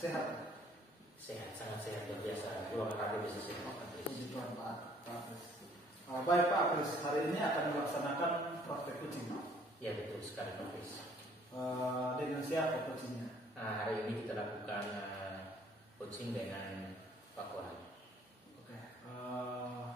sehat. Sehat, sangat sehat, luar biasa. Dua kali bisa sehat. Puji Tuhan Pak Apris. Baik Pak Apris, hari ini akan melaksanakan praktek coaching. Ya betul sekali Pak Apris. Dengan siapa coachingnya? Hari ini kita lakukan coaching dengan Pak Koran. Oke.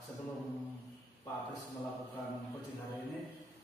Sebelum Pak Apris melakukan coaching hari ini,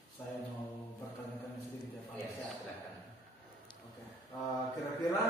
saya mau bertanyakan sedikit ya Pak. Ya, silakan. Oke. Kira-kira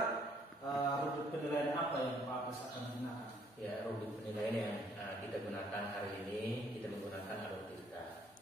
rubrik penilaian apa yang Pak Apris akan gunakan? Ya, rubrik penilaian yang kita gunakan hari ini, kita menggunakan algoritma.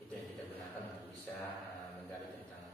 Itu yang kita gunakan untuk bisa menggali tentang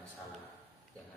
masalah yang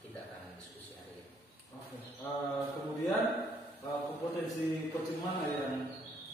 kita akan diskusi hari ini. Oke. Kemudian kompetensi coaching mana yang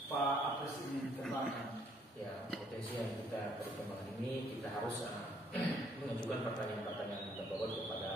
Pak Apris ingin kembangkan? Ya, potensi yang kita perkembangkan ini kita harus mengajukan pertanyaan-pertanyaan yang berbobot kepada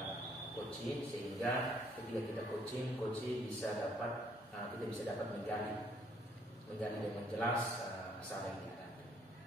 coaching, sehingga ketika kita coaching bisa dapat kita bisa dapat menggali dengan jelas masalah yang kita.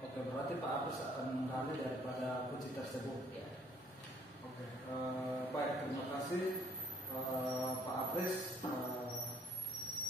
Oke, berarti Pak Apris akan menggali daripada coaching tersebut. Ya. Oke, baik, terima kasih Pak Apris.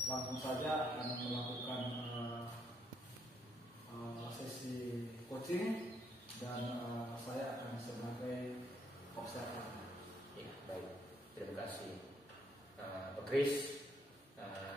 Langsung saja akan melakukan sesi coaching dan saya akan sebagai observer. Ya, baik. Terima kasih Pak Kris.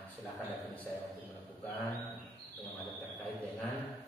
Silakan datang saya untuk melakukan pengamalan terkait dengan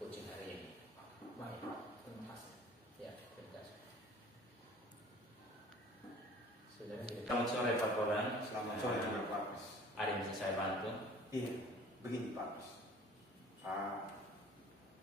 coaching hari ini. Baik, terima kasih. Ya, terima kasih. Selamat sore Pak Koran. Selamat sore Pak Apris. Ada yang bisa saya bantu? Iya, begini Pak Apris.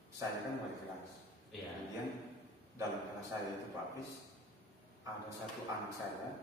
Saya kan wali kelas. Iya. Kemudian dalam kelas saya itu Pak Apris, ada satu anak saya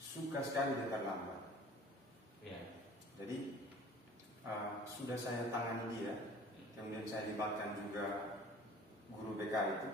suka sekali dia terlambat. Iya. Jadi sudah saya tangani dia, kemudian saya libatkan juga guru BK itu,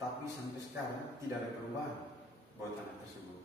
tapi sampai sekarang tidak ada perubahan buat anak tersebut.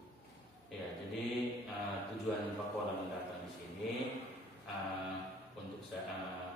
Ya, jadi tujuan Pak Koran datang di sini untuk saya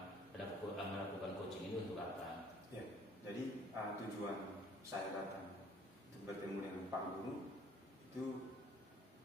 melakukan coaching ini untuk apa? Ya, jadi tujuan saya datang untuk bertemu dengan Pak Guru itu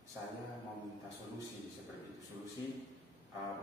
saya mau minta solusi seperti itu, solusi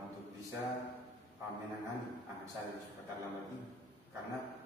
untuk bisa menangani anak saya yang suka terlambat ini. Karena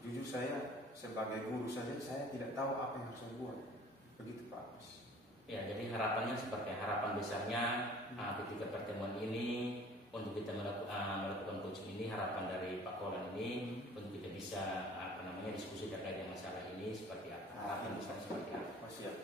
jujur saya sebagai guru saja saya tidak tahu apa yang harus saya buat. Begitu Pak Apris. Ya, jadi harapannya seperti harapan besarnya ketika pertemuan ini untuk kita melakukan coaching ini, harapan dari Pak Koran ini untuk kita bisa diskusi terkait dengan masalah ini seperti apa? Harapan besar seperti apa? Oh, siap.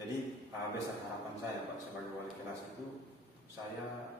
Jadi besar harapan saya Pak sebagai wali kelas itu, saya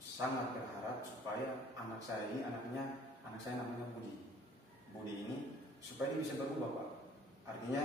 sangat berharap supaya anak saya namanya Budi. Budi ini supaya dia bisa berubah Pak. Artinya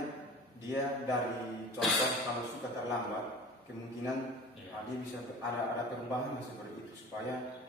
dia dari contoh kalau suka terlambat, kemungkinan dia bisa ada perubahan seperti itu supaya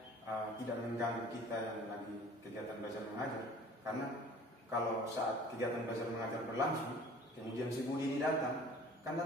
tidak mengganggu kita yang lagi kegiatan belajar mengajar. Karena kalau saat kegiatan belajar mengajar berlangsung, kemudian si Budi ini datang kan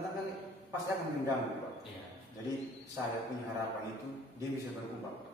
pasti akan mengganggu Pak. Ya. Jadi saya punya harapan itu dia bisa berubah Pak.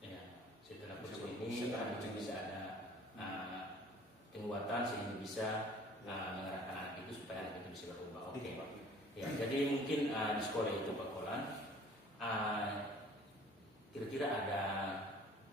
Ya. Setelah coaching ini bisa ada penguatan sehingga bisa mengarahkan anak itu supaya anak itu bisa berubah. Oke. Ya, jadi mungkin di sekolah itu Pak Koran kira-kira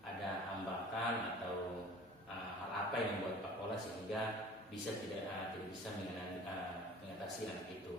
ada hambatan atau hal apa yang membuat Pak Koran sehingga tidak bisa mengatasi anak itu.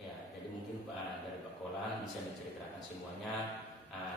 Ya, jadi mungkin dari Pak Koran bisa menceritakan semuanya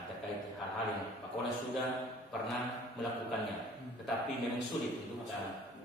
terkait hal-hal yang Pak Koran sudah pernah melakukannya, tetapi memang sulit untuk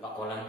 Pak Koran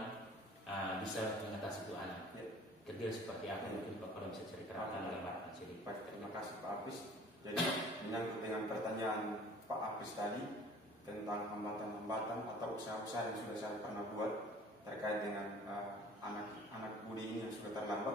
bisa mengatasi itu anak. Kira-kira seperti apa mungkin Pak Koran bisa ceritakan gambarkan sedikit. Baik, terima kasih Pak Apris. Jadi menyangkut dengan pertanyaan Pak Apris tadi tentang hambatan-hambatan atau usaha-usaha yang sudah saya pernah buat terkait dengan anak Budi ini yang sudah terlambat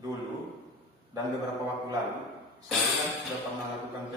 dulu dan beberapa waktu lalu, saya sudah pernah lakukan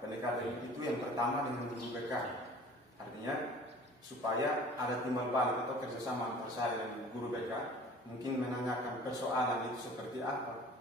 pendekatan itu yang pertama dengan guru BK. Artinya supaya ada timbal balik atau kerjasama antara saya dan guru BK, mungkin menanyakan persoalan itu seperti apa.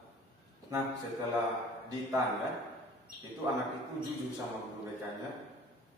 Nah, setelah ditanya, itu anak itu jujur sama guru BK-nya.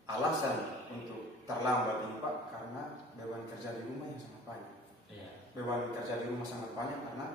Alasan untuk terlambat ini Pak, karena beban kerja di rumah yang sangat banyak. Iya. Beban kerja di rumah sangat banyak karena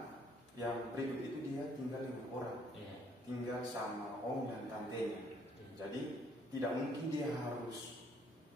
yang berikut itu dia tinggal 5 orang. Iya. tinggal sama om dan tantenya. Jadi tidak mungkin dia harus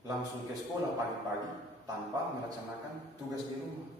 langsung ke sekolah pagi-pagi tanpa melaksanakan tugas di rumah.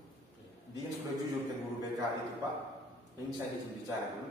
Dia sudah jujur ke guru BK itu, Pak. Ini saya izin bicara dulu.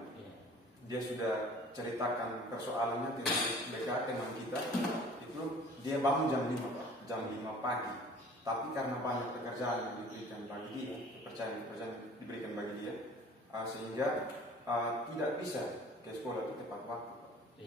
Dia sudah ceritakan persoalannya ke guru BK teman kita. Itu dia bangun jam 5, Pak. Jam 5 pagi. Tapi karena banyak pekerjaan yang diberikan bagi dia, pekerjaan diberikan bagi dia, sehingga tidak bisa ke sekolah itu tepat waktu.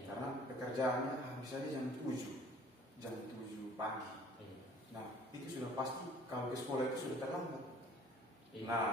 Karena pekerjaannya habis saja jam 7 pagi. Nah, itu sudah pasti kalau ke sekolah itu sudah terlambat. Nah,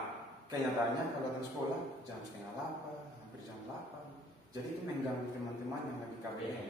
kenyataannya kalau datang sekolah jam 7:30, hampir jam 8. Jadi itu mengganggu teman-teman yang lagi KBM.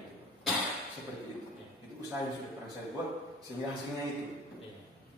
Seperti itu. Itu usaha yang sudah pernah saya buat sehingga hasilnya itu.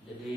Jadi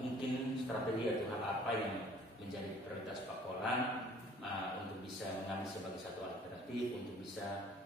mungkin strategi atau hal apa yang menjadi prioritas Pak Polan untuk bisa mengambil sebagai satu alternatif untuk bisa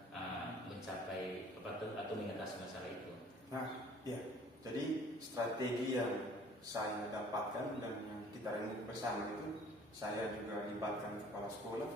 mencapai atau mengatasi masalah itu. Nah, ya. Jadi strategi yang saya dapatkan dan yang kita renung bersama itu, saya juga libatkan kepala sekolah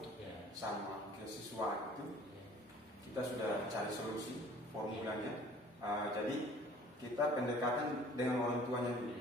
sama kesiswaan itu. Kita sudah cari solusi formulanya. Jadi kita pendekatan dengan orang tuanya dulu.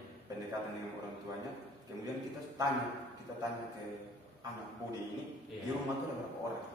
Kemudian kita tanya ke anak Budi ini di rumah itu ada berapa orang.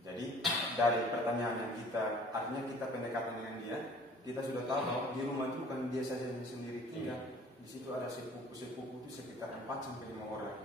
Jadi dari pertanyaan yang kita, artinya kita pendekatan dengan dia, kita sudah tahu bahwa di rumah itu bukan dia saja yang sendiri tinggal. Di situ ada sepupu itu sekitar 4-5 orang.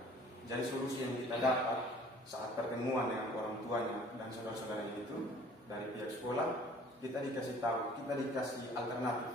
Jadi solusi yang kita dapat saat pertemuan dengan orang tuanya dan saudara-saudaranya itu dari pihak sekolah, kita dikasih alternatif.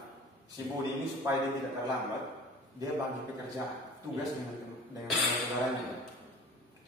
Si Budi ini supaya dia tidak terlambat, dia bagi pekerjaan, tugas dengan saudara-saudaranya.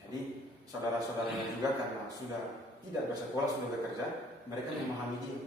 Jadi saudara-saudaranya juga karena sudah tidak bersekolah, sudah bekerja, mereka memahami dia.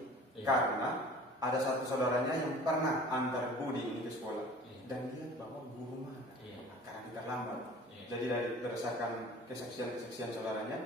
Karena ada satu saudaranya yang pernah antar Budi ini ke sekolah dan lihat bahwa guru mana karena dia terlambat. Jadi dari berdasarkan kesaksian saudaranya,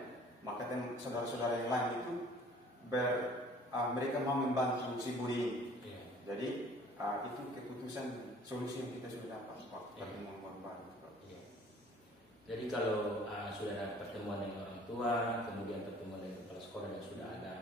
maka saudara-saudara yang lain itu mereka mau membantu si Budi ini. Jadi itu keputusan solusi yang kita sudah dapat waktu pertemuan baru. Jadi kalau sudah ada pertemuan dengan orang tua, kemudian pertemuan dengan kepala sekolah dan sudah ada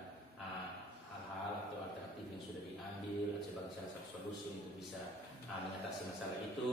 hal-hal atau alternatif yang sudah diambil sebagai salah satu solusi untuk bisa mengatasi masalah itu,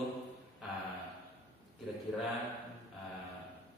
kira-kira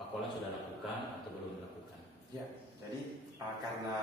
Pak Kolan sudah lakukan atau belum melakukan? Ya, jadi karena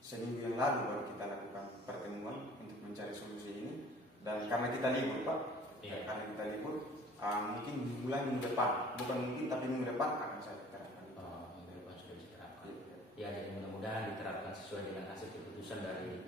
seminggu yang lalu baru kita lakukan pertemuan untuk mencari solusi ini, dan karena kita libur, Pak, karena kita libur, mungkin mulai minggu depan, bukan mungkin tapi minggu depan akan saya terapkan. Minggu depan sudah diterapkan. Ya, jadi mudah-mudahan diterapkan sesuai dengan hasil keputusan dari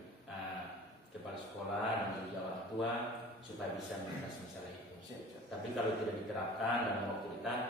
kepala sekolah dan juga orang tua supaya bisa mengatasi masalah itu. Tapi kalau tidak diterapkan dalam waktu dekat,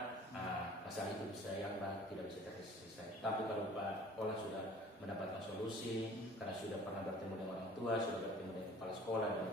masalah itu tidak bisa terselesai. Tapi kalau Pak Kolan sudah mendapatkan solusi karena sudah pernah bertemu dengan orang tua, sudah bertemu dengan kepala sekolah dan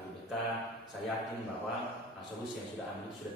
guru BK, saya yakin bahwa solusi yang sudah ambil sudah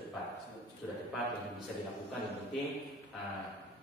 tepat yang bisa dilakukan. Yang penting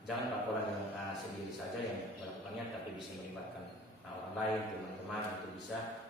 jangan Pak Kolan yang sendiri saja yang melakukannya, tapi bisa melibatkan orang lain, teman-teman untuk bisa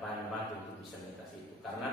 bantu untuk bisa mengatasi itu. Karena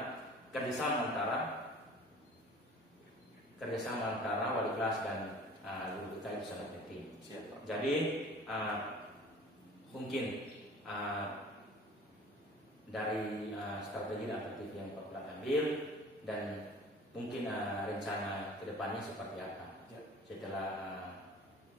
kerjasama antara wali kelas dan guru BK itu sangat penting. Jadi mungkin dari strategi dan alternatif yang Pak Kolan ambil dan mungkin rencana kedepannya seperti apa setelah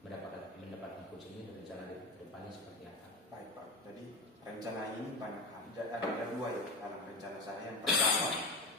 mendapatkan coaching ini, rencana kedepannya seperti apa? Baik, Pak. Jadi rencana ini banyak hal. Ada dua ya dalam rencana saya.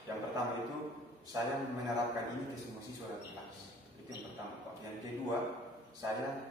Yang pertama itu saya menerapkan ini ke semua siswa dan kelas. Itu yang pertama, Pak. Yang kedua, saya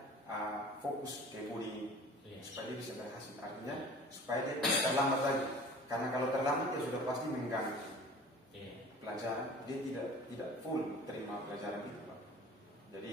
fokus ke Budi supaya dia bisa berhasil. Artinya supaya dia tidak terlambat lagi. Karena kalau terlambat dia sudah pasti mengganggu pelajaran. Dia tidak full terima pelajaran itu, Pak. Jadi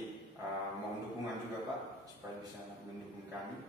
mohon dukungan juga, Pak, supaya bisa mendukung kami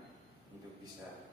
untuk bisa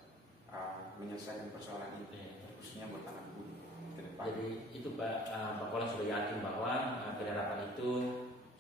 menyelesaikan persoalan ini, khususnya buat anak Budi ke depan. Jadi itu Pak Kolan sudah yakin bahwa penerapan itu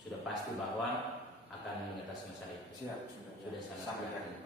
sudah pasti bahwa akan mengatasi masalah itu. Sudah sangat yakin.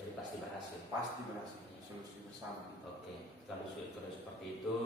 Jadi pasti berhasil. Pasti berhasil. Solusi bersama. Oke. Kalau seperti itu,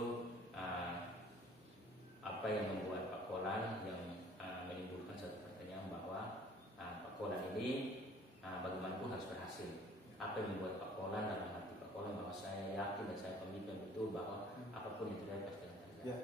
apa yang membuat Pak Kolan yang menimbulkan satu pertanyaan bahwa Pak Kolan ini bagaimanapun harus berhasil. apa yang membuat Pak Polan dalam hati Pak Polan bahwa saya yakin dan saya komitmen betul bahwa apapun yang terjadi pasti akan terjadi. Ya.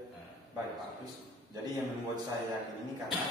Baik Pak Apis. Jadi yang membuat saya yakin ini karena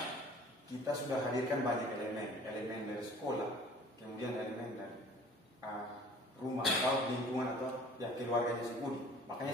kita sudah hadirkan banyak elemen dari sekolah, kemudian elemen dari rumah atau lingkungan atau ya keluarganya si Budi. Makanya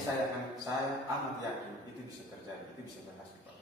saya amat yakin itu bisa terjadi, itu bisa berhasil Pak.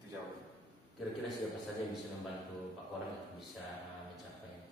Itu jawabannya. Kira-kira siapa saja yang bisa membantu Pak Polan untuk bisa mencapai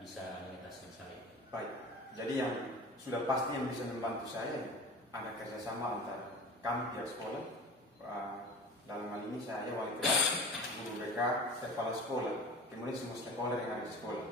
bisa mengatasi masalah itu? Baik. Jadi yang sudah pasti yang bisa membantu saya ada kerjasama antara kami pihak sekolah, dalam hal ini saya wali kelas, guru BK, kepala sekolah, kemudian semua stakeholder yang ada di sekolah.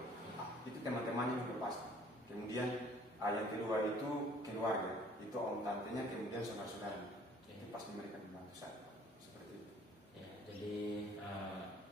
Itu teman-temannya juga pasti. Kemudian yang kedua itu keluarga, itu om tantenya, kemudian saudara-saudaranya. Itu pasti mereka membantu saya. Seperti itu. Ya, jadi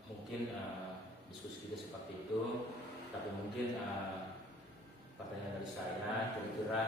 mungkin diskusi kita seperti itu, tapi mungkin pertanyaan dari saya, kira-kira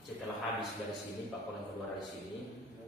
setelah habis dari sini, Pak Polan keluar dari sini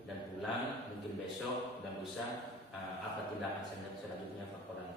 dan pulang, mungkin besok dan lusa, apa tindakan selanjutnya Pak Polan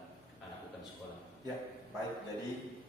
lakukan di sekolah? Ya, baik. Jadi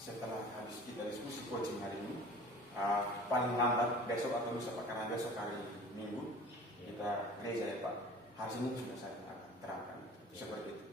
setelah habis kita diskusi coaching hari ini, paling lambat besok atau lusa Pak, karena besok hari Minggu kita gereja ya Pak. Hari ini sudah saya terangkan seperti itu.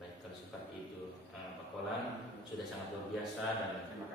Baik, kalau seperti itu Pak Polan sudah sangat luar biasa dan memang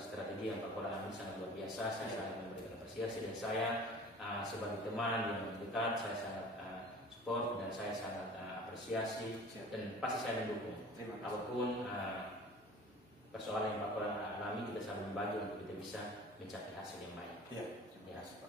strategi yang Pak Polan ambil sangat luar biasa. Saya sangat memberikan apresiasi dan saya sebagai teman yang dekat saya sangat support dan saya sangat apresiasi dan pasti saya mendukung. Apapun persoalan yang Pak Polan alami, kita selalu membantu untuk kita bisa mencapai hasil yang baik. Ya.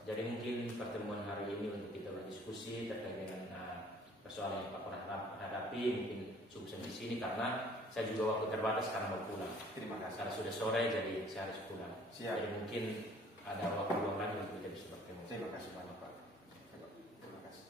Jadi mungkin pertemuan hari ini untuk kita berdiskusi terkait dengan persoalan yang Pak Polan hadapi mungkin cukup sampai sini karena saya juga waktu terbatas sekarang mau pulang. Terima kasih. Karena sudah sore jadi saya harus pulang. Siap. Jadi mungkin ada waktu luang lagi untuk kita bisa bertemu. Terima kasih banyak Pak. Terima kasih.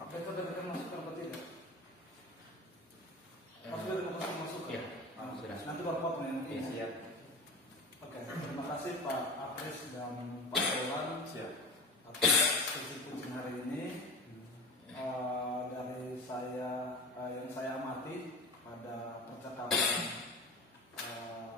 Apa itu ada masukan atau tidak? Sudah ada masukan? Iya. Sudah. Nanti baru potong yang ini. Siap. Oke, terima kasih Pak Apris dan Pak Polan. Siap. Atas diskusi hari ini. Dari saya yang saya amati pada percakapan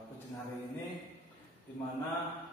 coaching hari ini, di mana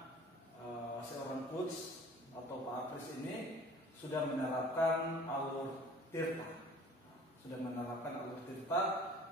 seorang coach atau Pak Apris ini sudah menerapkan alur tirta,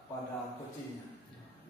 pada coachingnya.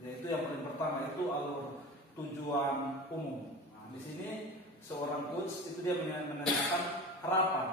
Yaitu yang paling pertama itu alur tujuan umum. Nah, di sini seorang coach itu dia menanyakan harapan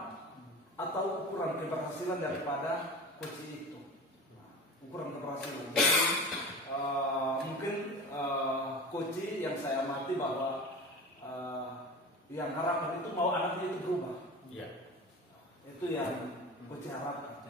atau ukuran keberhasilan daripada coach itu. Ukuran keberhasilan. Jadi, mungkin coach yang saya amati bahwa yang harapan itu mau anaknya itu berubah. Iya. Itu yang coach harapkan.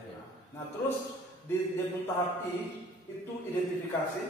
Nah, terus di tahap I itu identifikasi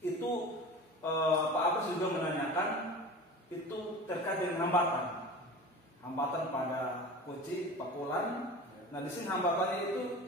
itu Pak Apris juga menanyakan itu terkait dengan hambatan pada coach Pak Polan. Nah, di sini hambatannya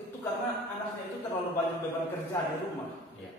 itu karena anaknya itu terlalu banyak beban kerja di rumah. Iya.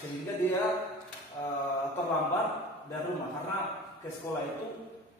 Sehingga dia terlambat dari rumah karena ke sekolah itu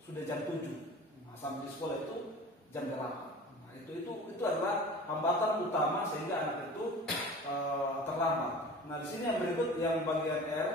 sudah jam 7. Nah, sampai di sekolah itu jam 8. Nah, itu adalah hambatan utama sehingga anak itu terlambat. Nah, di sini yang berikut yang bagian R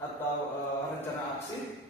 atau rencana aksi.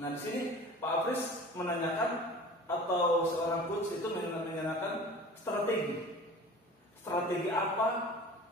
Nah, di sini Pak Apris menanyakan atau seorang coach itu menanyakan strategi apa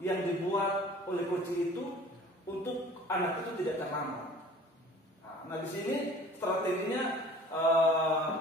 yang dibuat oleh coach itu untuk anak itu tidak terlambat. Nah, di sini strateginya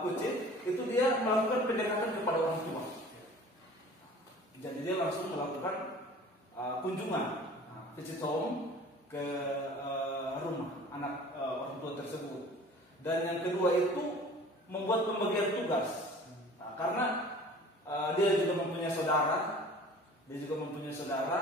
coach itu dia melakukan pendekatan kepada orang tua. Jadi dia langsung melakukan kunjungan visit home ke rumah anak orang tua tersebut. Dan yang kedua itu membuat pembagian tugas. Nah, karena dia juga mempunyai saudara,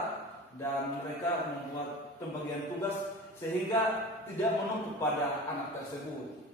dan mereka membuat pembagian tugas sehingga tidak menumpuk pada anak tersebut.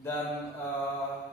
Dan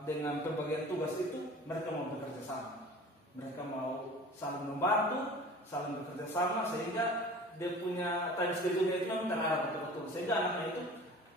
dengan pembagian tugas itu mereka mau bekerja sama, mereka mau saling membantu, saling bekerja sama sehingga dia punya time schedule itu memang terarah betul-betul sehingga anaknya itu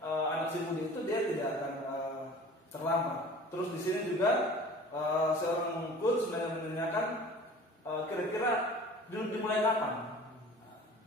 anak si Budi itu dia tidak akan terlambat. Terus di sini juga seorang coach menanyakan kira-kira dimulai kapan?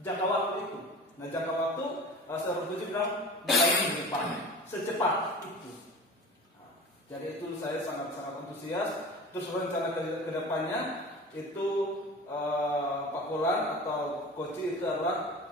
jangka waktu itu. Nah, jangka waktu seorang coach bilang mulai minggu depan, secepat itu. Jadi itu saya sangat-sangat antusias. Terus rencana ke depannya itu Pak Polan atau coach itu adalah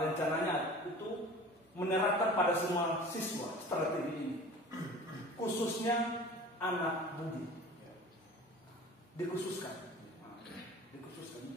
rencananya itu menerapkan pada semua siswa strategi ini, khususnya anak budi, dikhususkan.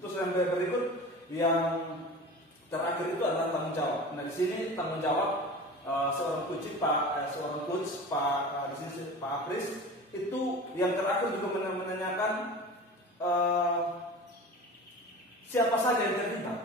Terus yang berikut yang terakhir itu adalah tanggung jawab. Nah, di sini tanggung jawab seorang coach di sini Pak Apris itu yang terakhir juga menanyakan siapa saja yang terlibat.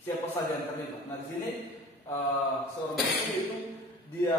Siapa saja yang terlibat. Nah, di sini seorang coach itu dia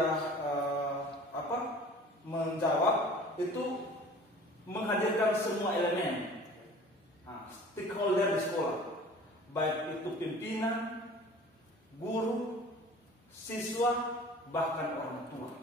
menjawab itu menghadirkan semua elemen stakeholder di sekolah, baik itu pimpinan, guru, siswa, bahkan orang tua.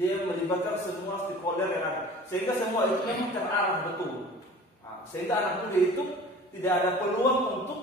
Dia melibatkan semua stakeholder yang ada, sehingga semua itu memang terarah betul. Sehingga anak muda itu tidak ada peluang untuk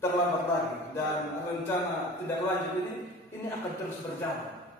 terlambat lagi, dan rencana tidak lanjut ini akan terus berjalan.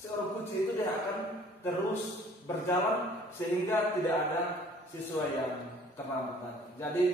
Seorang coach itu dia akan terus berjalan sehingga tidak ada siswa yang terlambat lagi. Jadi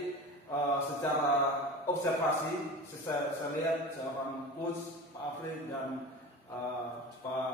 secara observasi saya lihat seorang coach Pak Afri dan Pak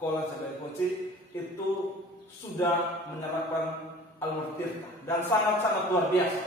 Kolan sebagai coach itu sudah menerapkan Al-Murid Tirta dan sangat-sangat luar biasa.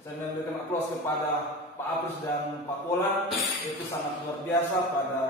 Saya memberikan aplaus kepada Pak Apris dan Pak Kolan, itu sangat luar biasa pada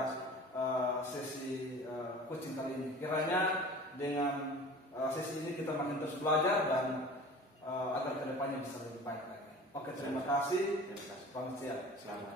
sesi coaching kali ini. Kiranya dengan sesi ini kita makin terus belajar dan agar kedepannya bisa lebih baik lagi. Oke, terima kasih. Selamat siang. Selamat.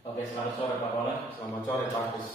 Oke, selamat sore Pak Kolan. Selamat sore Pak Apris.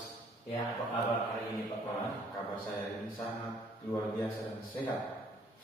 Ya, apa kabar hari ini Pak Kolan? Kabar saya ini sangat luar biasa dan sehat.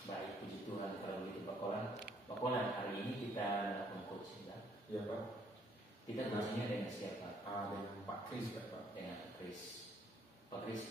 Baik, puji Tuhan kalau begitu Pak Kolan. Pak Kolan, hari ini kita melakukan coaching kan? Iya Pak. Kita coachingnya dengan siapa? Dengan Pak Kris ya Pak. Dengan Pak Kris. Pak Kris,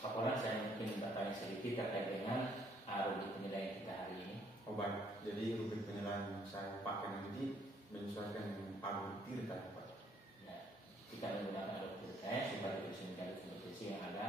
Pak Kolan, saya mungkin bertanya sedikit terkait dengan rubrik penilaian kita hari ini. Oh baik, jadi rubrik penilaian yang saya pakai nanti menyesuaikan dengan Al-Murid Tirta Pak. Nah, kita menggunakan Al-Murid Tirta supaya kita bisa mencari kompetisi yang ada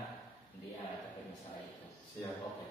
di terkait masalah itu. Siap. Oke,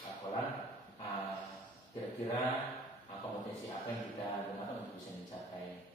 Pak Kolan, kira-kira kompetensi apa yang kita gunakan untuk bisa mencapai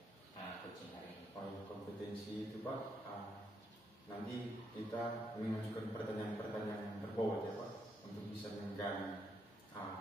coaching hari ini? Oh, kompetensi itu Pak, nanti kita mengajukan pertanyaan-pertanyaan yang berbobot ya Pak, untuk bisa menggali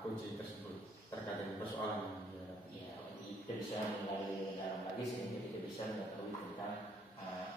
coaching tersebut terkait dengan persoalan yang dihadapi. Ya, kita bisa melalui mendalam lagi sehingga kita bisa mengetahui tentang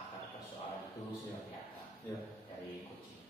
akar persoalan itu seperti apa dari coaching.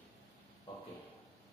Oke,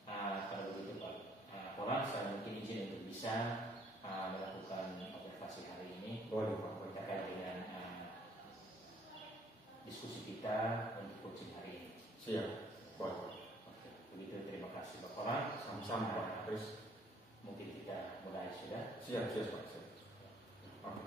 kalau begitu Pak Kolan, saya mungkin izin untuk bisa melakukan observasi hari ini. Boleh Pak. Terkait dengan diskusi kita untuk coaching hari ini. Siap. Boleh. Oke, begitu, terima kasih Pak Kolan. Sama-sama Pak Apris. Mungkin kita mulai sudah. Siap Pak. Siap. Oke.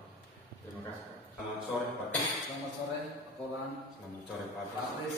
Terima kasih Pak. Selamat sore Pak. Selamat sore Pak Kolan. Selamat sore Pak Pak Apris.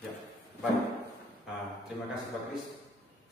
Ya, baik. Terima kasih Pak Kris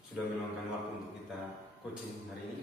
sudah meluangkan waktu untuk kita coaching hari ini.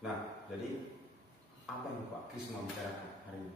Nah, jadi apa yang Pak Kris mau bicarakan hari ini?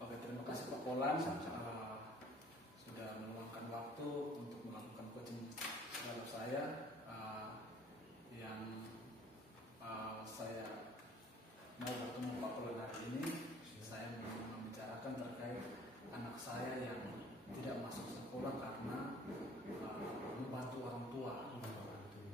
Oke, terima kasih Pak Kolan. Sama-sama. Sudah meluangkan waktu untuk melakukan coaching terhadap saya. Yang saya mau bertemu Pak Kolan hari ini, saya mau membicarakan terkait anak saya yang tidak masuk sekolah karena membantu orang tua.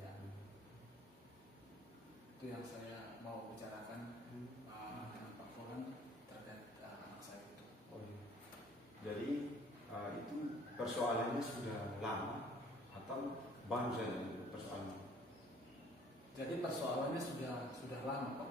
Ya. Itu yang saya mau bicarakan dengan Pak Kolan terkait anak saya itu. Jadi itu persoalannya sudah lama atau baru saja persoalannya? Jadi persoalannya sudah lama Pak.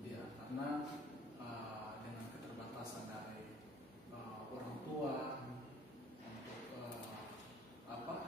Ya, karena dengan keterbatasan dari orang tua untuk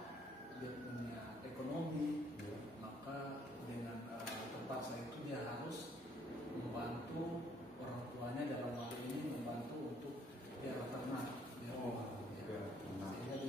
dia punya ekonomi, maka dengan terpaksa itu dia harus membantu orang tuanya, dalam hal ini membantu untuk ya ternak. Sehingga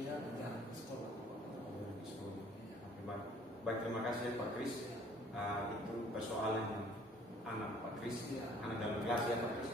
anak Pak Kris, Iya. anak dalam kelas ya Pak Kris,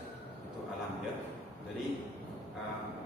untuk alam ya. Jadi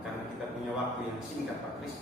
karena kita punya waktu yang singkat Pak Kris,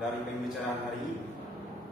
dari pembicaraan hari ini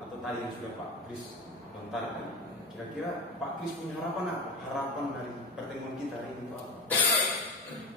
atau tadi yang sudah Pak Kris lontarkan, kira-kira Pak Kris punya harapan apa? Harapan dari pertemuan kita hari ini Pak?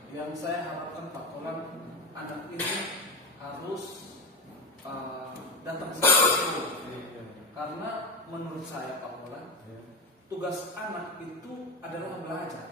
Yang saya harapkan Pak Polan, anak ini harus datang ke sekolah. Karena menurut saya Pak Polan, tugas anak itu adalah belajar.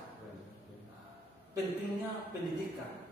Pentingnya pendidikan.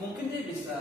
Mungkin dia bisa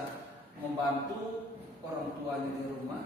membantu orang tuanya di rumah,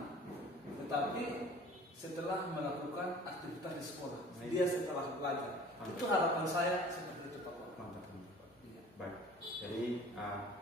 tetapi setelah melakukan aktivitas di sekolah, dia setelah belajar. Itu harapan saya seperti itu Pak Polan. Mantap, Pak. Iya. Baik. Jadi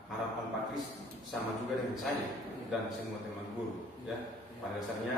harapan Pak Kris sama juga dengan saya dan semua teman guru ya. Pada dasarnya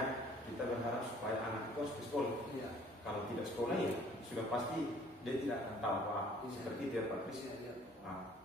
kita berharap supaya anak itu harus ke sekolah. Iya. Kalau tidak sekolah ya sudah pasti dia tidak akan tahu apa. Seperti itu ya Pak Kris. Iya.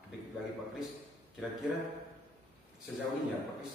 Sedikit lagi Pak Kris, kira-kira sejauh ini ya Pak Kris,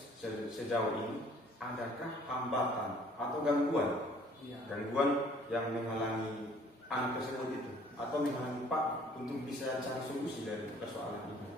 sejauh ini adakah hambatan atau gangguan? Iya. Gangguan yang menghalangi anak tersebut itu atau menghalangi Pak untuk bisa cari solusi dari persoalan ini?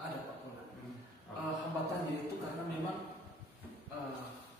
Ada Pak Polan. Hambatannya itu karena memang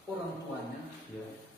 orang tuanya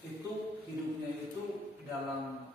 itu hidupnya itu dalam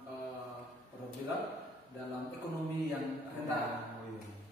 orang bilang dalam ekonomi yang rendah,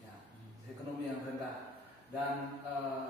ya, ekonomi yang rendah, dan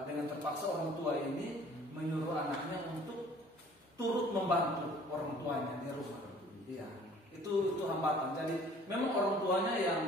dengan terpaksa orang tua ini menyuruh anaknya untuk turut membantu orang tuanya di rumah. Iya, itu hambatan. Jadi memang orang tuanya yang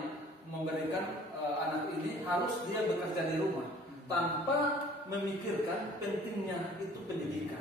memberikan anak ini harus dia bekerja di rumah tanpa memikirkan pentingnya itu pendidikan.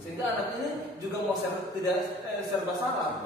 Sehingga anak ini juga mau tidak serba salah,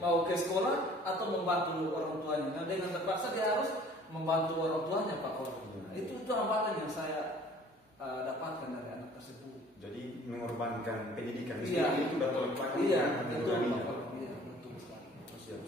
mau ke sekolah atau membantu orang tuanya. Nah, dengan terpaksa dia harus membantu orang tuanya Pak Kol. Itu hambatan yang saya dapatkan dari anak tersebut. Jadi mengorbankan pendidikan Iya. itu sudah terlepas. Iya, betul Pak Kol. Iya, betul sekali. Siap.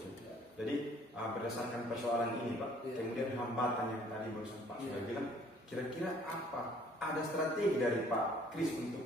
Jadi berdasarkan persoalan ini Pak, kemudian hambatan yang tadi barusan Pak sudah bilang, kira-kira apa? Ada strategi dari Pak Kris untuk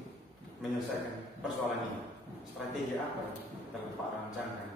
menyelesaikan persoalan ini? Strategi apa yang Pak rancangkan?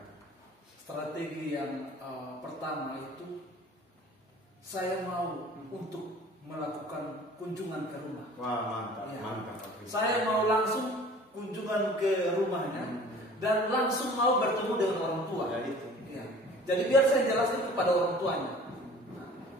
Strategi yang pertama itu saya mau untuk melakukan kunjungan ke rumah. Wah mantap, Ya. mantap Pak Kris. Saya mau langsung kunjungan ke rumahnya dan langsung mau bertemu dengan orang tua. Ya itu. Ya. Jadi biar saya jelaskan kepada orang tuanya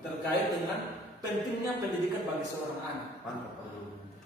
terkait dengan pentingnya pendidikan bagi seorang anak. Mantap Pak.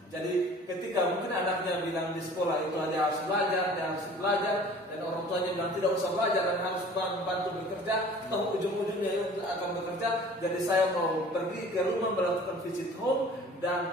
Jadi ketika mungkin anaknya bilang di sekolah itu dia harus belajar, dan orang tuanya bilang tidak usah belajar dan harus bantu bekerja, toh ujung-ujungnya akan bekerja. Jadi saya mau pergi ke rumah melakukan visit home dan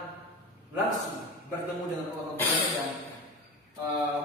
langsung bertemu dengan orang tuanya dan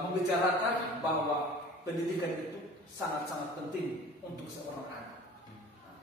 membicarakan bahwa pendidikan itu sangat-sangat penting untuk seorang anak.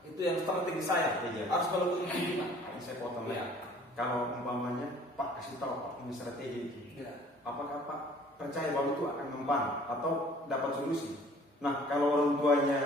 Itu yang strategi saya. Harus melakukan kunjungan. Saya potong ya. Kalau umpamanya Pak kasih tahu Pak ini strategi itu, apakah Pak percaya bahwa itu akan membantu atau dapat solusi? Nah kalau orang tuanya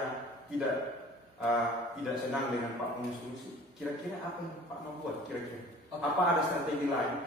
tidak senang dengan Pak punya solusi, kira-kira apa yang Pak mau buat? Kira-kira apa ada strategi lain?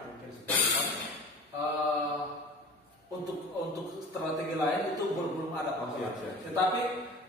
Untuk strategi lain itu belum ada Pak. Siap. Tetapi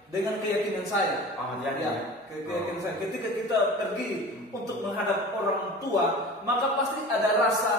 dengan keyakinan saya, keyakinan saya, ketika kita pergi untuk menghadap orang tua, maka pasti ada rasa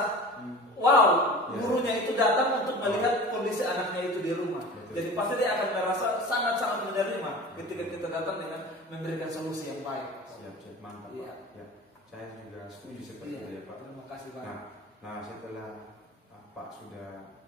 wow, gurunya itu datang untuk melihat kondisi anaknya itu di rumah. Jadi pasti dia akan merasa sangat-sangat menerima ketika kita datang dengan memberikan solusi yang baik. Siap, mantap Iya. Pak. Ya. Saya juga setuju seperti itu ya Pak. Terima kasih banyak. Nah setelah Pak sudah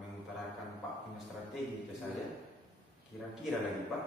mengutarakan Pak punya strategi ke saya, kira-kira lagi Pak,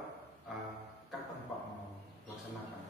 kapan Pak mau laksanakan?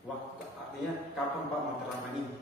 Waktu artinya kapan Pak mau terapkan ini?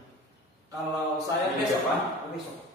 Kalau saya Ini besok, Pak? Pak.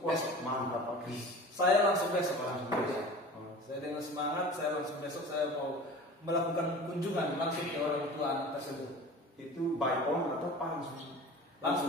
Besok. Mantap Pak Kris. Saya langsung besok. Langsung besok. Saya dengan semangat, saya langsung besok saya mau melakukan kunjungan langsung ke orang tua anak tersebut. Itu by phone atau Pak langsung?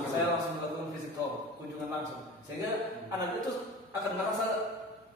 Saya langsung melakukan visit call, kunjungan langsung. Sehingga anak itu akan merasa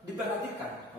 diperhatikan.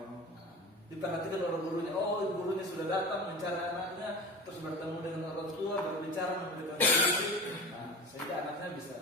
Diperhatikan oleh gurunya. Oh, gurunya sudah datang mencari anaknya, terus bertemu dengan orang tua, berbicara, memberikan solusi. Nah, sehingga anaknya bisa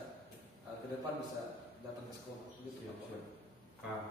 ke depan bisa datang ke sekolah. Siap.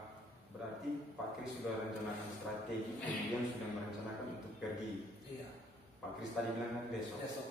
Berarti Pak Kris sudah rencanakan strategi, kemudian sudah merencanakan untuk pergi. Iya. Kris tadi bilang besok. Besok.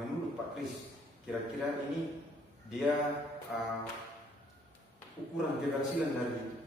Menurut Pak Kris, kira-kira ini dia ukuran keberhasilan dari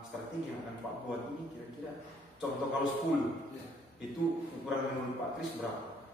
strategi yang akan Pak buat ini kira-kira contoh kalau 10 Ya. itu ukuran menurut Pak Kris berapa?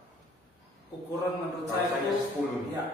Ukuran menurut Kalau saya itu 10. ya.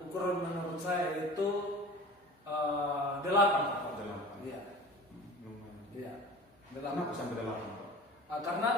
Ukuran menurut saya itu 8. 8. Iya. Iya. 8. Kenapa sampai 8 Pak? Karena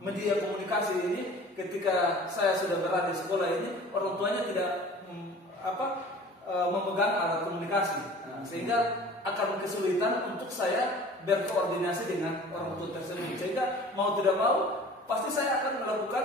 media komunikasi ini ketika saya sudah berada di sekolah ini orang tuanya tidak memegang alat komunikasi, sehingga akan kesulitan untuk saya berkoordinasi dengan orang tua tersebut, sehingga mau tidak mau pasti saya akan melakukan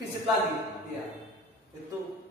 visit lagi. Iya. Itu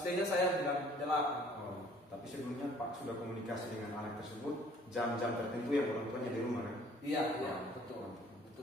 sehingga saya bilang 8. Tapi sebelumnya Pak sudah komunikasi dengan anak tersebut jam-jam tertentu yang orang tuanya di rumah kan? Iya, betul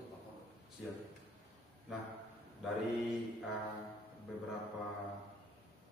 Pak. Siap. Nah, dari beberapa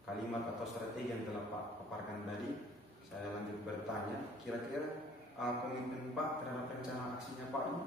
kalimat atau strategi yang telah Pak paparkan tadi, saya lanjut bertanya, kira-kira komitmen Pak terhadap rencana aksinya Pak ini,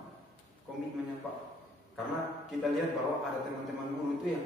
komitmennya Pak, karena kita lihat bahwa ada teman-teman guru itu yang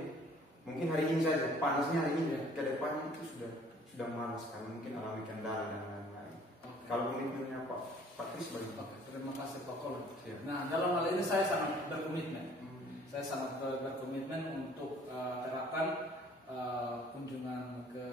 mungkin hari ini saja panasnya hari ini, ke depannya itu sudah malas karena mungkin alami kendala dan lain-lain. Kalau komitmennya Pak Kris bagaimana? Terima kasih Pak Kolon. Siap. Nah, dalam hal ini saya sangat berkomitmen. Saya sangat berkomitmen untuk terapkan kunjungan ke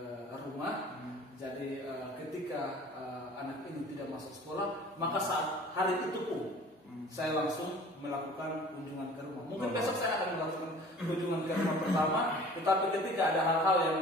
rumah. Jadi ketika anak ini tidak masuk sekolah, maka saat hari itu pun saya langsung melakukan kunjungan ke rumah. Mungkin besok saya akan melakukan kunjungan ke rumah pertama, tetapi ketika ada hal-hal yang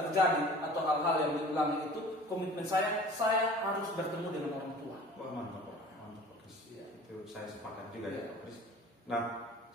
terjadi atau hal-hal yang diulangi itu, komitmen saya harus bertemu dengan orang tua. Wah, mantap Pak Kris. Iya. Itu saya sepakat juga Iya. ya Pak Kris. Nah,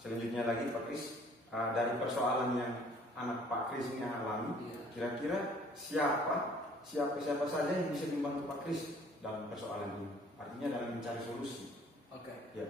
selanjutnya lagi Pak Kris, dari persoalan yang anak Pak Kris ini alami, Iya. kira-kira siapa saja yang bisa membantu Pak Kris dalam persoalan ini? Artinya dalam mencari solusi. Oke. Ya.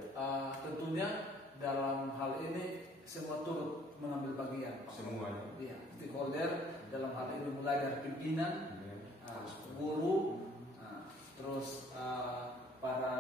Tentunya dalam hal ini semua turut mengambil bagian. Semuanya. Iya. Stakeholder dalam hal ini mulai dari pimpinan, guru, terus para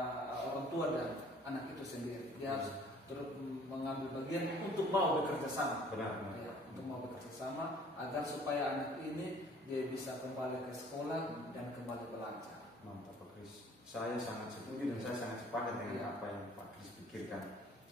orang tua dan anak itu sendiri. Dia harus turut mengambil bagian untuk mau bekerja sama. Benar. Ya, untuk mau bekerja sama agar supaya anak ini dia bisa kembali ke sekolah dan kembali belajar. Mantap Pak Kris. Saya sangat setuju dan saya sangat sepakat dengan apa yang Pak Kris pikirkan.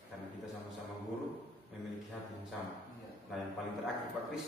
Karena kita sama-sama guru memiliki hati yang sama. Iya. Nah, yang paling terakhir Pak Kris,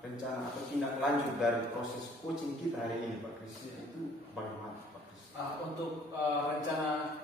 rencana atau tindak lanjut dari proses coaching kita hari ini Pak Kris, itu bagaimana Pak Kris? Untuk rencana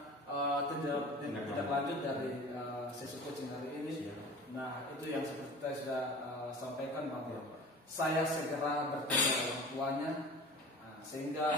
tindak lanjut dari sesi coaching hari ini, nah itu yang seperti saya sudah sampaikan bahwa saya segera bertemu orang tuanya, sehingga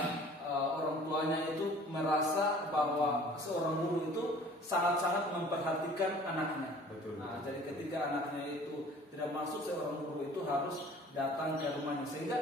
orang tuanya itu merasa bahwa seorang guru itu sangat-sangat memperhatikan anaknya. Betul. Nah, jadi ketika anaknya itu tidak masuk, seorang guru itu harus datang ke rumahnya, sehingga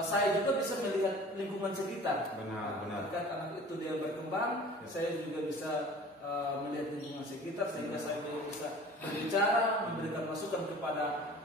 saya juga bisa melihat lingkungan sekitar. Benar. Ketika anak itu dia berkembang, saya juga bisa melihat lingkungan sekitar, sehingga saya bisa berbicara, memberikan masukan kepada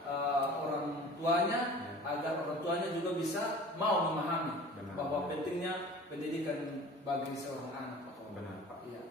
orang tuanya, agar orang tuanya juga bisa mau memahami bahwa pentingnya pendidikan bagi seorang anak. Benar Pak. Iya.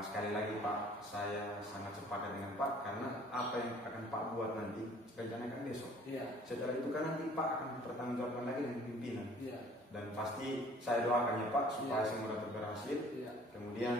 Sekali lagi Pak, saya sangat sepakat dengan Pak karena apa yang akan Pak buat nanti rencanakan besok. Iya. Setelah itu kan nanti Pak akan bertanggungjawabkan lagi dengan pimpinan. Iya. Dan pasti saya doakan ya Pak supaya semua dapat berhasil. Iya. Kemudian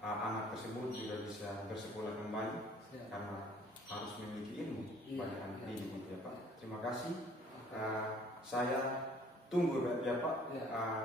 anak tersebut juga bisa bersekolah kembali karena harus memiliki ilmu pada anak didik gitu ya Pak. Terima kasih. Saya tunggu ya Pak.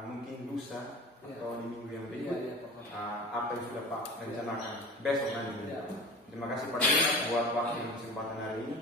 Mungkin lusa atau di minggu yang berikut apa yang sudah Pak rencanakan besok nanti. Terima kasih Pak buat waktu dan kesempatan hari ini.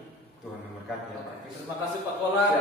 Tuhan memberkati ya Pak. Terima kasih Pak Kolar.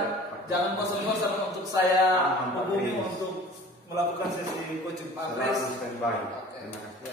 Jangan bosan-bosan untuk saya hubungi untuk melakukan sesi coaching Pak Kris. Selalu standby. Terima kasih.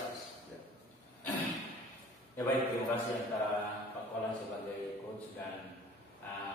Ya baik, terima kasih antara Pak Kolar sebagai coach dan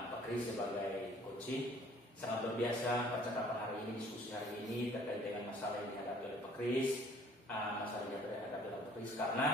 Pak Kris sebagai coaching. Sangat luar biasa percakapan hari ini, diskusi hari ini terkait dengan masalah yang dihadapi oleh Pak Kris, masalah yang dihadapi oleh Pak Kris karena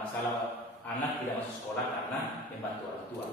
masalah anak tidak masuk sekolah karena membantu orang tua.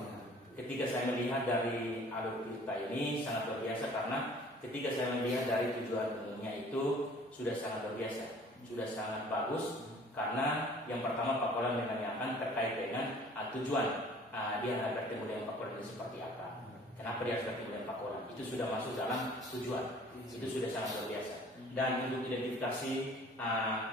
Ketika saya melihat dari alur cerita ini sangat luar biasa karena ketika saya melihat dari tujuan umumnya itu sudah sangat luar biasa, sudah sangat bagus Karena yang pertama Pak Polan menanyakan terkait dengan tujuan dia bertemu dengan Pak Polan itu seperti apa. Kenapa dia harus bertemu dengan Pak Polan? Itu sudah masuk dalam tujuan. Itu sudah sangat luar biasa. Dan untuk identifikasi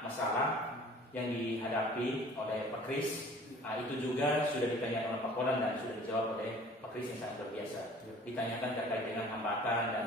masalah yang dihadapi oleh Pak Kris, itu juga sudah ditanyakan oleh Pak Polan dan sudah dijawab oleh Pak Kris yang sangat luar biasa. Ditanyakan terkait dengan hambatan dan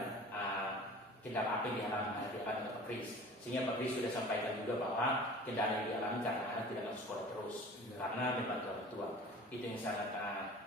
kendala apa yang dialami oleh Pak Kris. Sehingga Pak Kris sudah sampaikan juga bahwa kendala yang dialami karena anak tidak masuk sekolah terus karena membantu orang tua. Itu yang sangat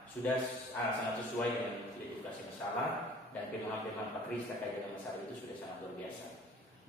sudah sangat sesuai dengan identifikasi masalah dan pemahaman Pak Kris terkait dengan masalah itu sudah sangat luar biasa.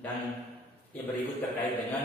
Dan yang berikut terkait dengan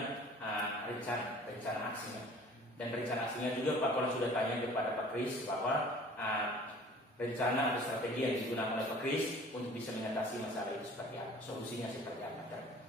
rencana aksinya. Dan rencana aksinya juga Pak Polan sudah tanya kepada Pak Kris bahwa rencana atau strategi yang digunakan oleh Pak Kris untuk bisa mengatasi masalah itu seperti apa, solusinya seperti apa.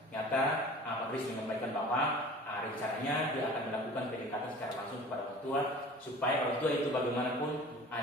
Ternyata Pak Kris menyampaikan bahwa rencananya dia akan melakukan pendekatan secara langsung kepada orang tua supaya orang tua itu bagaimanapun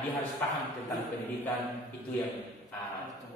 dia harus paham tentang pendidikan itu yang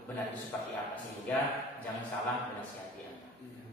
benar itu seperti apa sehingga jangan salah menasihati anak.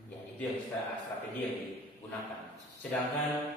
Ya itu yang strategi yang digunakan. Sedangkan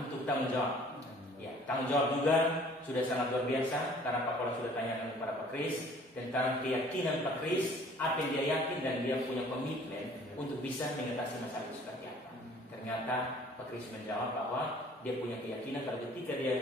untuk tanggung jawab, ya tanggung jawab juga sudah sangat luar biasa karena Pak Polan sudah tanyakan kepada Pak Kris tentang keyakinan Pak Kris apa yang dia yakin dan dia punya komitmen untuk bisa mengatasi masalah itu seperti apa. Ternyata Pak Kris menjawab bahwa dia punya keyakinan kalau ketika dia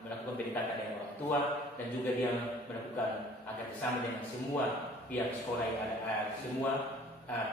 melakukan pendekatan dengan orang tua dan juga dia melakukan agar bersama dengan semua pihak sekolah yang ada, semua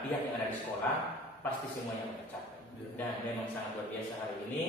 pihak yang ada di sekolah pasti semuanya akan tercapai. Dan memang sangat luar biasa hari ini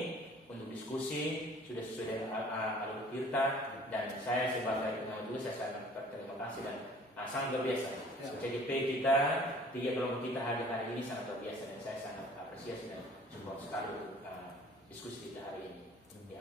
untuk diskusi sudah sesuai dengan alur kita dan saya sebagai pengamat juga saya sangat berterima kasih dan sangat luar biasa. CDP kita, 3 kelompok kita hari ini sangat luar biasa dan saya sangat apresiasi dan support sekali untuk diskusi kita hari ini. Ya,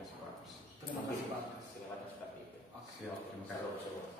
terima kasih Pak. Terima kasih seperti itu. Siap, terima kasih.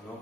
Halo,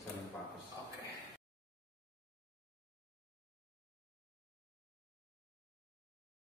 saya Pak. Oke.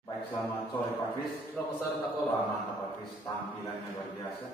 Baik, selamat sore Pak Kris. Selamat sore Pak Polan. Mantap Pak Kris, tampilannya luar biasa.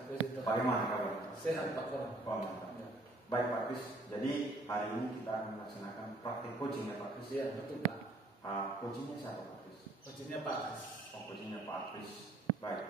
Bagaimana kabar? Sehat Pak Polan. Mantap. Baik Pak Kris, jadi hari ini kita akan melaksanakan praktek coaching ya Pak Kris. Iya betul Pak. Coachingnya siapa Pak Kris? Coachingnya Pak Kris. Coachingnya Pak Kris. Baik.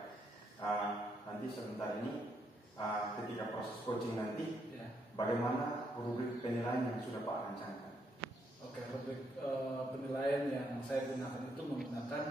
Nanti sebentar ini ketika proses coaching nanti, bagaimana rubrik penilaian yang sudah Pak rancangkan? Oke, rubrik penilaian yang saya gunakan itu menggunakan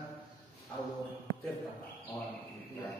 alur tirta Pak. Oh, iya.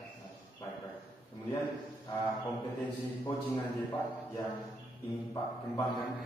Baik. Kemudian kompetensi coaching nanti Pak yang ingin Pak kembangkan.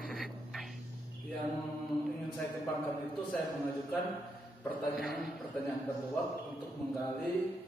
Yang ingin saya kembangkan itu saya mengajukan pertanyaan berluas untuk menggali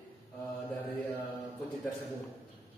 dari coaching tersebut.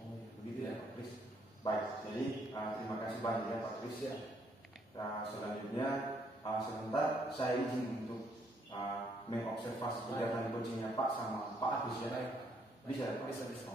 Oh, begitu ya Pak Kris. Baik, jadi terima kasih banyak ya Pak Kris. Ya. Selanjutnya sebentar saya izin untuk mengobservasi kegiatan coachingnya Pak sama Pak Agus ya. Bisa ya Pak? Bisa.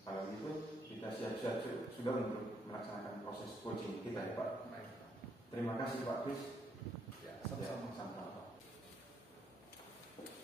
Kalau gitu kita siap-siap sudah untuk melaksanakan proses coaching kita ya Pak. Baik. Terima kasih Pak Kris. Ya, sama-sama. Sama-sama.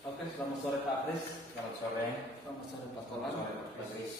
Oke, selamat sore Pak Kris. Selamat sore. Selamat sore Pak Polan. Selamat sore Pak Kris.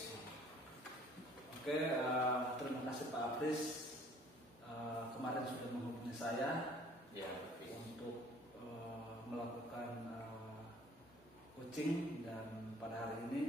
Oke, terima kasih Pak Kris. Kemarin sudah menghubungi saya untuk melakukan coaching dan pada hari ini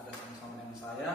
ada sama-sama dengan saya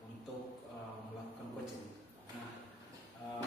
untuk melakukan coaching. Nah,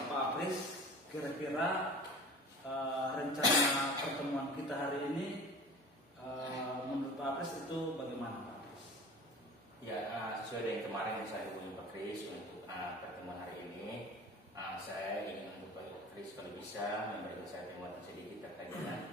Pak Kris, kira-kira rencana pertemuan kita hari ini menurut Pak Kris itu bagaimana Pak Kris? Ya, sesuai dengan kemarin yang saya hubungi Pak Kris untuk pertemuan hari ini, saya ingin untuk Pak Kris kalau bisa memberikan saya penguatan sedikit terkait dengan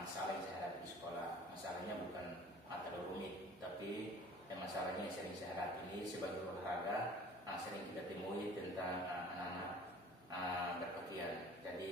masalah yang saya hadapi di sekolah. Masalahnya bukan terlalu rumit, tapi masalahnya yang sering saya hadapi ini sebagai olahraga sering kita temui tentang anak-anak berpakaian. Jadi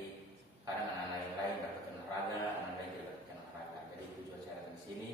kadang anak-anak yang lain berpakaian olahraga, anak lain tidak berpakaian olahraga. Jadi tujuan saya datang di sini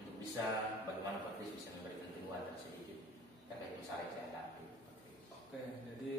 untuk bisa bagaimana Pak Kris bisa memberikan penguatan sedikit terkait masalah yang saya hadapi. Oke, jadi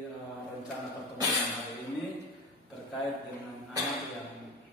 rencana pertemuan hari ini terkait dengan anak yang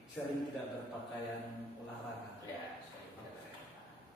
sering tidak berpakaian olahraga. Ya,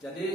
jadi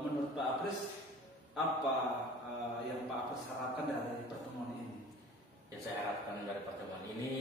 menurut Pak Kris apa yang Pak Kris harapkan dari pertemuan ini? Yang saya harapkan dari pertemuan ini,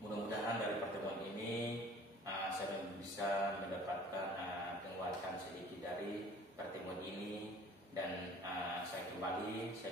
mudah-mudahan dari pertemuan ini saya bisa mendapatkan penguatan sedikit dari pertemuan ini, dan saya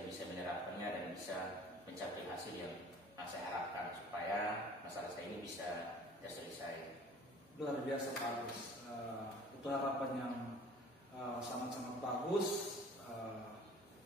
bisa menerapkannya dan bisa mencapai hasil yang saya harapkan supaya masalah saya ini bisa terselesai. Luar biasa Pak Agus. Itu harapan yang sangat-sangat bagus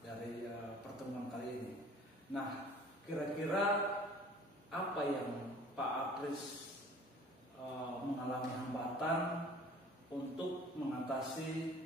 dari pertemuan kali ini. Nah, kira-kira apa yang Pak Apris mengalami hambatan untuk mengatasi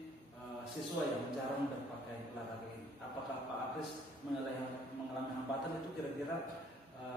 siswa yang jarang berpakaian olahraga ini? Apakah Pak Apris mengalami hambatan itu kira-kira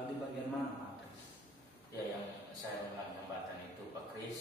di bagian mana Pak Apris? Ya, yang saya mengalami hambatan itu Pak Kris,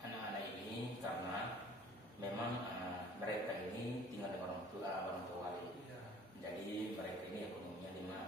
anak-anak ini karena memang mereka ini tinggal dengan orang tua wali. Jadi mereka ini ekonominya lemah.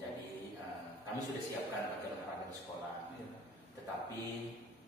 Jadi kami sudah siapkan pakaian olahraga di sekolah, tetapi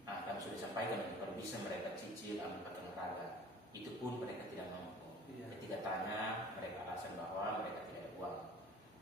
kami sudah sampaikan kalau bisa mereka cicil ambil pakaian olahraga, itu pun mereka tidak mampu. Ketika tanya, mereka alasan bahwa mereka tidak ada uang.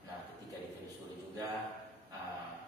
Nah, ketika ditelusuri juga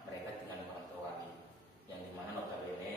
mereka tinggal di orang tua wali, yang dimana notabene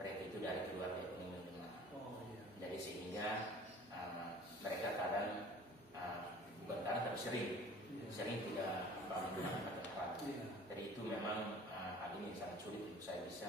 mereka itu dari keluarga ekonomi lemah. Jadi sehingga mereka kadang bukan kadang tapi sering tidak menggunakan pakaian olahraga. Jadi itu memang hal ini sangat sulit untuk saya bisa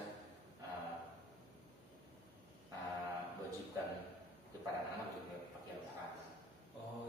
wajibkan kepada anak untuk pakai olahraga.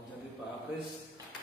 Jadi Pak Apris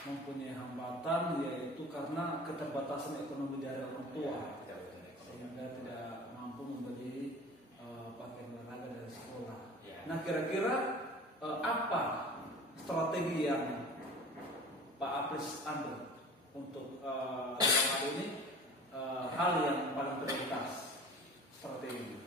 mempunyai hambatan yaitu karena keterbatasan ekonomi dari orang tua, sehingga tidak mampu membeli pakaian olahraga dari sekolah. Nah, kira-kira apa strategi yang Pak Apris ambil untuk hal ini, hal yang paling prioritas strategi?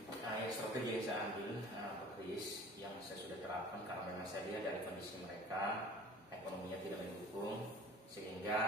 Strategi yang saya ambil, Pak Kris, yang saya sudah terapkan karena memang saya lihat dari kondisi mereka ekonominya tidak mendukung, sehingga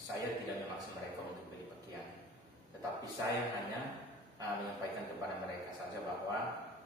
saya tidak memaksa mereka untuk beli pakaian, tetapi saya hanya menyampaikan kepada mereka saja bahwa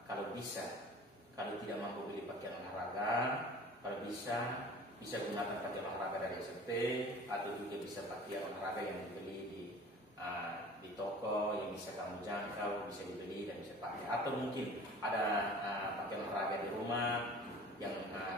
kalau tidak mampu beli pakaian olahraga, kalau bisa gunakan pakaian olahraga dari SMP, atau juga bisa pakaian olahraga yang dibeli di toko yang bisa kamu jangkau, bisa dibeli dan bisa pakai, atau mungkin ada pakaian olahraga di rumah yang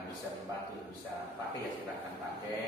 bisa membantu bisa pakai, ya silahkan pakai.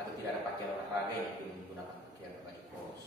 Atau tidak ada pakaian olahraga yang menggunakan pakaian bagi kos,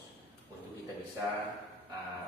untuk kita bisa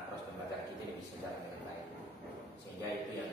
proses pembelajaran kita ini bisa jalan dengan baik. Sehingga itu yang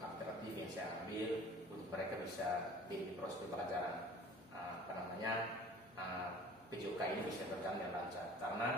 alternatif yang saya ambil untuk mereka bisa di proses pembelajaran PJOK ini bisa berjalan dengan lancar. Karena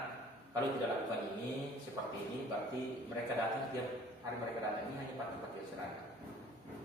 kalau tidak lakukan ini seperti ini, berarti mereka datang setiap hari, mereka datang ini hanya pakai seragam.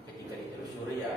Ketika ditelusuri ya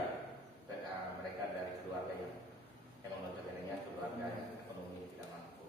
mereka dari keluarga yang memang notabene keluarga yang ekonomi tidak mampu.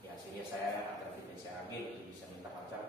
Ya, sehingga saya alternatif yang saya ambil untuk bisa minta lancar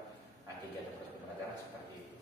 kegiatan proses pembelajaran seperti itu.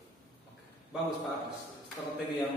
Bagus Pak Apris, strategi yang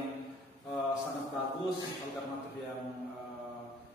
sangat bagus, alternatif yang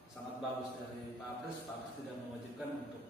sangat bagus dari Pak Apris. Pak Apris tidak mewajibkan untuk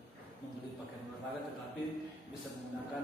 membeli pakaian olahraga, tetapi bisa menggunakan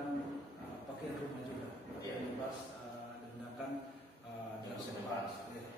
pakaian rumah juga. Pakaian bebas digunakan yang bisa membahas.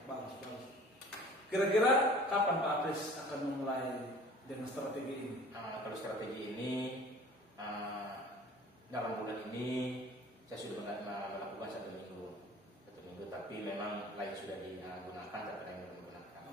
Bagus. Kira-kira kapan Pak Apris akan memulai dengan strategi ini? Kalau strategi ini dalam bulan ini saya sudah melakukan satu minggu, tapi memang lain sudah digunakan, tapi lain belum digunakan.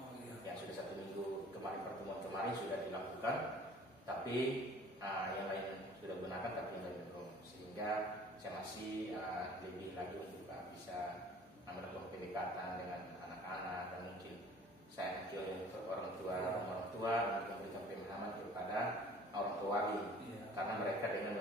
Yang sudah 1 minggu kemarin, pertemuan kemarin sudah dilakukan, tapi yang lain sudah digunakan, tapi yang lain belum. Sehingga saya masih lebih lagi untuk bisa melakukan pendekatan dengan anak-anak, dan mungkin saya nanti orang tua memberikan pemahaman kepada orang tua wali, karena mereka dengan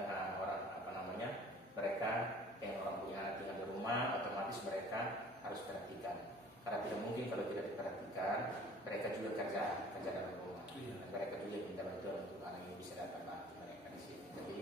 mereka yang orang punya anak tinggal di rumah, otomatis mereka harus perhatikan, karena tidak mungkin kalau tidak diperhatikan mereka juga kerja dalam rumah, dan mereka juga minta bantuan untuk anak yang bisa datang bantu mereka di sini. Jadi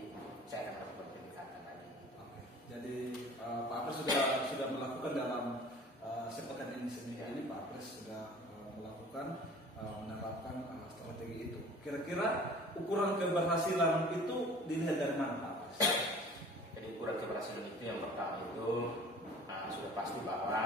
saya akan melakukan pendekatan lagi. Jadi Pak Apris sudah melakukan dalam sepekan ini, seminggu ini Pak Apris sudah melakukan menerapkan strategi itu. Kira-kira ukuran keberhasilan itu dilihat dari mana Pak Apris? Jadi ukuran keberhasilan itu yang pertama itu sudah pasti bahwa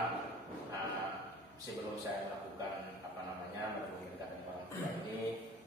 sebelum saya melakukan melakukan pendekatan orang tua ini,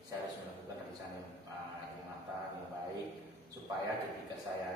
saya harus melakukan rencana yang matang, yang baik, supaya ketika saya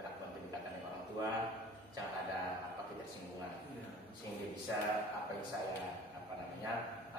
melakukan pendekatan dengan orang tua, jangan ada ketersinggungan, sehingga bisa apa yang saya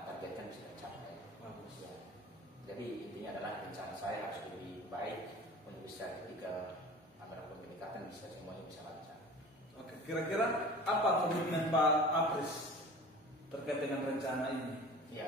targetkan bisa tercapai. Bagus ya. Jadi intinya adalah rencana saya harus lebih baik untuk bisa ketika melakukan pendekatan bisa semuanya bisa lancar. Oke, kira-kira apa komitmen Pak Apris terkait dengan rencana ini? Ya,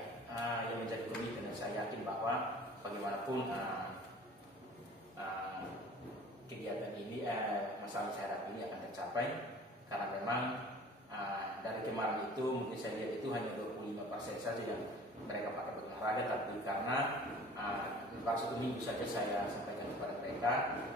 yang menjadi komitmen dan saya yakin bahwa bagaimanapun kegiatan ini, masalah saya ini akan tercapai karena memang dari kemarin itu mungkin saya lihat itu hanya 25% saja yang mereka pakai berolahraga, tapi karena baru 1 minggu saja saya sampaikan kepada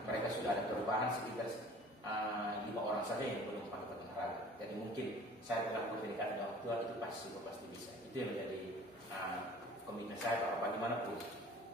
mereka sudah ada perubahan sekitar 5 orang saja yang belum pakai berolahraga. Jadi mungkin saya telah berdekatan dengan orang tua itu pasti bisa. Itu yang menjadi komitmen saya bahwa bagaimanapun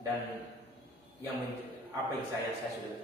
dan yang apa yang saya sudah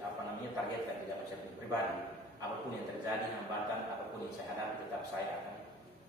targetkan di dalam saya pribadi, apapun yang terjadi hambatan, apapun yang saya hadapi, tetap saya akan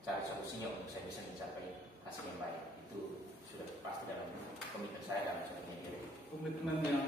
cari solusinya untuk saya bisa mencapai hasil yang baik. Itu sudah pasti dalam komitmen saya dalam saya ini. Komitmen yang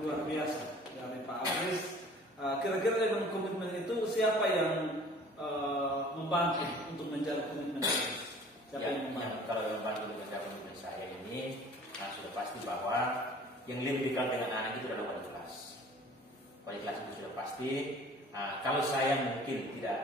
luar biasa dari Pak Apris. Kira-kira dengan komitmen itu siapa yang membantu untuk menjaga komitmen itu? Siapa yang membantu? Kalau yang membantu untuk menjaga komitmen saya ini sudah pasti bahwa yang lebih dekat dengan anak itu adalah wali kelas. Wali kelas itu sudah pasti. Kalau saya mungkin tidak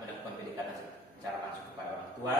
melakukan pendekatan secara langsung kepada orang tua,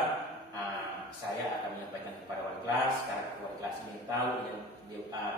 saya akan menyampaikan kepada wali kelas karena wali kelas ini yang tahu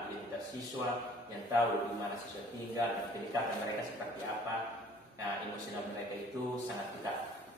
identitas siswa, yang tahu di mana siswa tinggal dan pendekatan mereka seperti apa. Emosional mereka itu sangat dekat,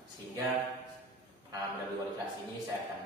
sehingga melalui wali kelas ini saya akan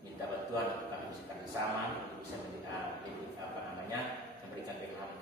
minta bantuan untuk kami bisa kerjasama untuk bisa memberikan pemahaman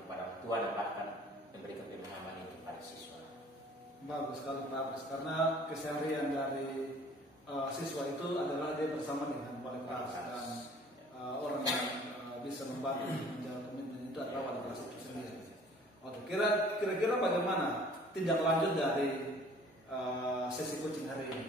kepada orang tua dan bahkan memberikan pemahaman itu kepada siswa. Bagus sekali Pak Apris, karena keseharian dari siswa itu adalah dia bersama dengan wali kelas dan orang yang bisa membantu menjaga komitmen itu adalah wali kelas itu sendiri. Oke, kira-kira bagaimana tindak lanjut dari sesi coaching hari ini?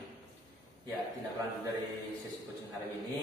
Ya, tindak lanjut dari sesi coaching hari ini,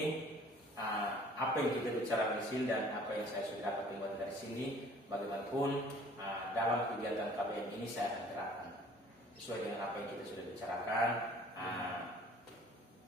apa yang kita bicarakan di sini dan apa yang saya sudah dapat penguatan dari sini, bagaimanapun dalam kegiatan KBM ini saya akan terapkan sesuai dengan apa yang kita sudah bicarakan.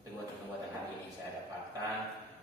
Penguatan-penguatan hari ini saya dapatkan,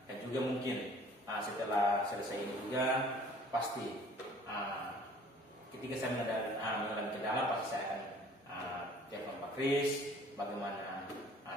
dan juga mungkin setelah selesai ini juga pasti ketika saya mengalami kendala pasti saya akan telepon Pak Kris bagaimana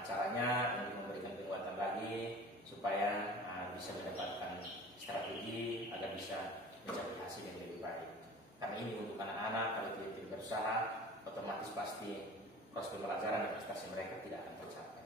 caranya untuk memberikan penguatan lagi supaya bisa mendapatkan strategi agar bisa mencapai hasil yang lebih baik. Karena ini untuk anak-anak, kalau tidak berusaha otomatis pasti proses pembelajaran dan prestasi mereka tidak akan tercapai.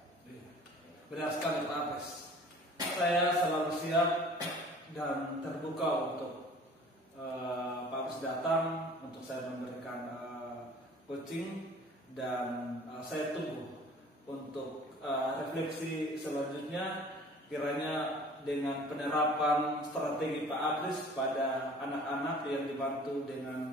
Benar sekali Pak Apris. Saya selalu siap dan terbuka untuk Pak Apris datang untuk saya memberikan coaching, dan saya tunggu untuk refleksi selanjutnya kiranya dengan penerapan strategi Pak Apris pada anak-anak yang dibantu dengan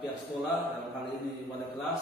pihak sekolah, dalam hal ini wali kelas,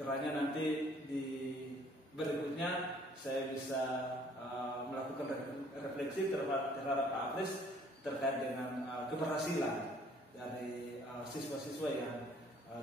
kiranya nanti di berikutnya saya bisa melakukan refleksi terhadap Pak Apris terkait dengan keberhasilan dari siswa-siswa yang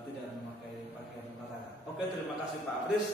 tidak memakai pakaian olahraga. Oke, terima kasih Pak Apris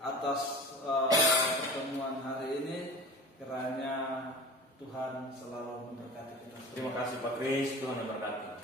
atas pertemuan hari ini. Kiranya Tuhan selalu memberkati kita. Terima kasih Pak Kris, Tuhan memberkati.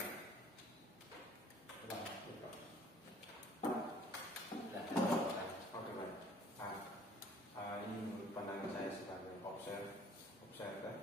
Ini menurut pandangan saya sebagai observer.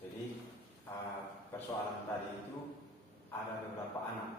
Jadi persoalan tadi itu ada beberapa anak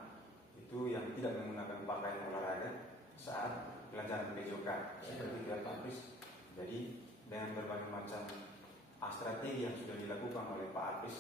itu yang tidak menggunakan pakaian olahraga saat pelajaran bejokan seperti Pak Apris. Jadi dengan berbagai macam strategi yang sudah dilakukan oleh Pak Apris,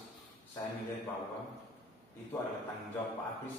saya melihat bahwa itu adalah tanggung jawab Pak Apris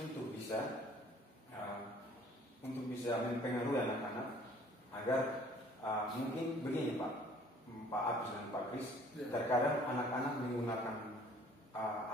untuk bisa mempengaruhi anak-anak agar mungkin begini Pak Apris dan Pak Kris, terkadang anak-anak menggunakan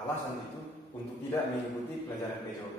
alasan itu untuk tidak mengikuti pelajaran PJOK.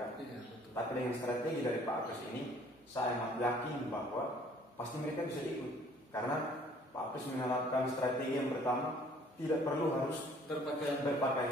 Tapi dengan strategi dari Pak Apris ini, saya amat yakin bahwa pasti mereka bisa ikut, karena Pak Apris menerapkan strategi yang pertama, tidak perlu harus berpakaian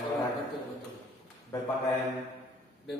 olahraga, berpakaian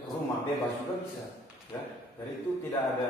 rumah bebas juga bisa. ya. Jadi itu tidak ada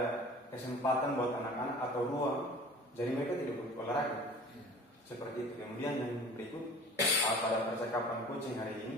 kesempatan buat anak-anak atau ruang, jadi mereka tidak olahraga. Seperti itu. Kemudian yang berikut, pada percakapan coaching hari ini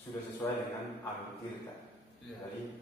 sudah sesuai dengan alur kita. Jadi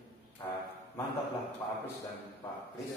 mantaplah Pak Apris dan Pak Kris,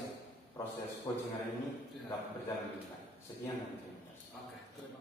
proses coaching hari ini dapat berjalan dengan baik. Sekian dan terima kasih. Oke, terima kasih.